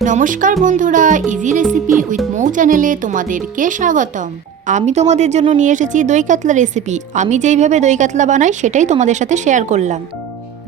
নমস্কার বন্ধুরা, easy recipe with মৌ চ্যানেলে তোমাদেরকে স্বাগতম। আমি তোমাদের জন্য নিয়ে এসেছি দই কাতলা রেসিপি। আমি যেইভাবে দই কাতলা বানাই সেটাই তোমাদের সাথে শেয়ার করলাম।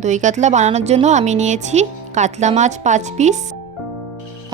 দই কাতলা বানানোর জন্য আমি নিয়েছি কাতলা মাছ 5 পিস,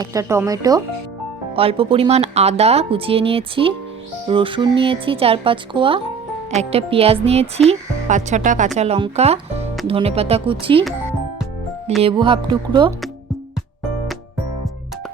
একটা টমেটো, অল্প পরিমাণ আদা কুচিয়ে নিয়েছি, রসুন নিয়েছি 4-5 কোয়া, একটা পেঁয়াজ নিয়েছি, 5-6টা কাঁচা লঙ্কা, ধনেপাতা কুচি, লেবু হাফ টুকরো,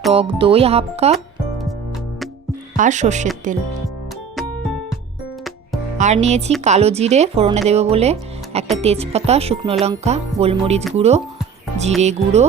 টক দই হাফ কাপ আর সর্ষের তেল। আর নিয়েছি কালো জিরে ফোড়নে দেবো বলে, একটা তেজপাতা, শুকনো লঙ্কা, গোলমরিচ গুঁড়ো, জিরে গুঁড়ো,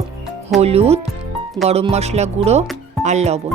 হলুদ, গরম মশলা গুঁড়ো আর লবণ।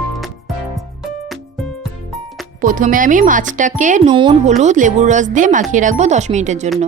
প্রথমে আমি মাছটাকে নুন, হলুদ, লেবুর রস দিয়ে মাখিয়ে রাখবো 10 মিনিটের জন্য।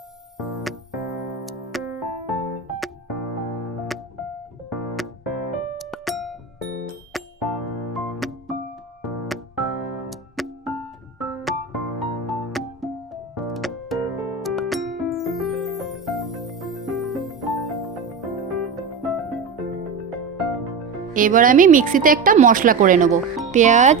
এবার আমি মিক্সিতে একটা মশলা করে নেব। পেঁয়াজ,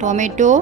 টমেটো,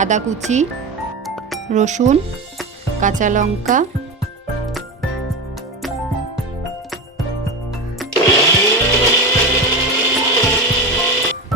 আদা কুচি, রসুন, কাঁচা লঙ্কা,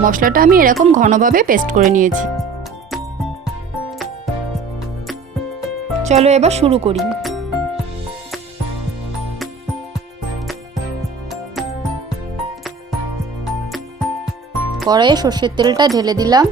মশলাটা আমি এরকম ঘনভাবে পেস্ট করে নিয়েছি। চলো এবার শুরু করি। কড়াইয়ে সর্ষের তেলটা ঢেলে দিলাম।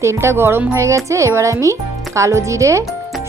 তেলটা গরম হয়ে গেছে। এবার আমি কালো জিরে,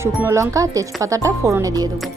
শুকনো লঙ্কা, তেজপাতাটা ফোড়নে দিয়ে দেবো।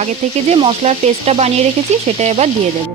আগে থেকে যে মশলার পেস্টটা বানিয়ে রেখেছি সেটা এবার দিয়ে দেব।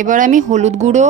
এবার আমি হলুদ গুঁড়ো,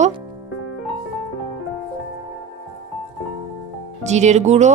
জিরের গুঁড়ো,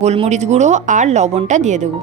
গোলমরিচ গুঁড়ো আর লবণটা দিয়ে দেব।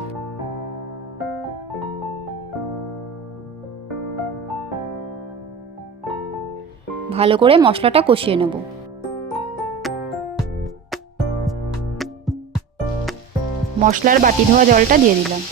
ভালো করে মশলাটা কষিয়ে নেব। মশলার বাটি ধোয়া জলটা দিয়ে দিলাম।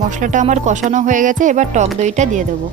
মশলাটা আমার কষানো হয়ে গেছে। এবার টক দইটা দিয়ে দেবো।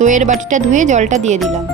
দইয়ের বাটিটা ধুয়ে জলটা দিয়ে দিলাম।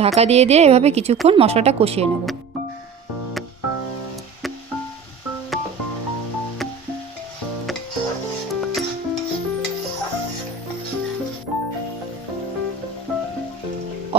ঢাকা দিয়ে দিয়ে এভাবে কিছুক্ষণ মশলাটা কষিয়ে নেব।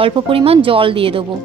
অল্প পরিমাণ জল দিয়ে দেবো।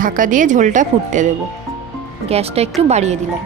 ঢাকা দিয়ে ঝোলটা ফুটতে দেব। গ্যাসটা একটু বাড়িয়ে দিলাম।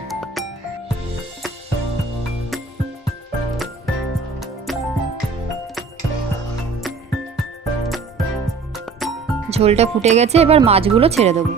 ঝোলটা ফুটে গেছে। এবার মাছগুলো ছেড়ে দেবো।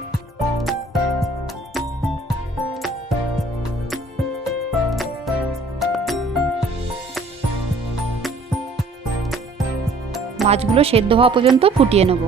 মাছগুলো সেদ্ধ হওয়া পর্যন্ত ফুটিয়ে নেব।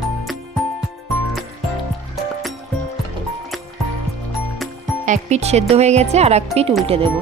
এক পিঠ সেদ্ধ হয়ে গেছে, আর এক পিঠ উল্টে দেব।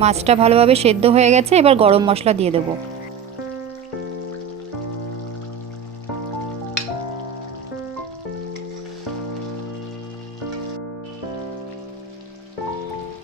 মাছটা ভালোভাবে সেদ্ধ হয়ে গেছে। এবার গরম মশলা দিয়ে দেব।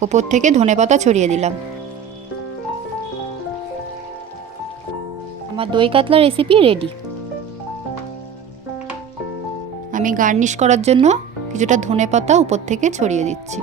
ওপর থেকে ধনেপাতা ছড়িয়ে দিলাম। আমার দই কাতলা রেসিপি রেডি। আমি গার্নিশ করার জন্য কিছুটা ধনেপাতা উপর থেকে ছড়িয়ে দিচ্ছি।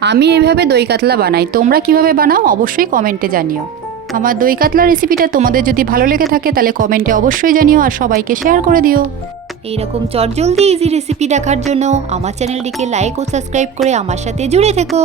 আমি এভাবে দই কাতলা বানাই, তোমরা কিভাবে বানাও অবশ্যই কমেন্টে জানিও। আমার দই কাতলা রেসিপিটা তোমাদের যদি ভালো লেগে থাকে তাহলে কমেন্টে অবশ্যই জানিও আর সবাইকে শেয়ার করে দিও। এইরকম চটজলদি ইজি রেসিপি দেখার জন্য আমার চ্যানেলটিকে লাইক ও সাবস্ক্রাইব করে আমার সাথে জুড়ে থেকো।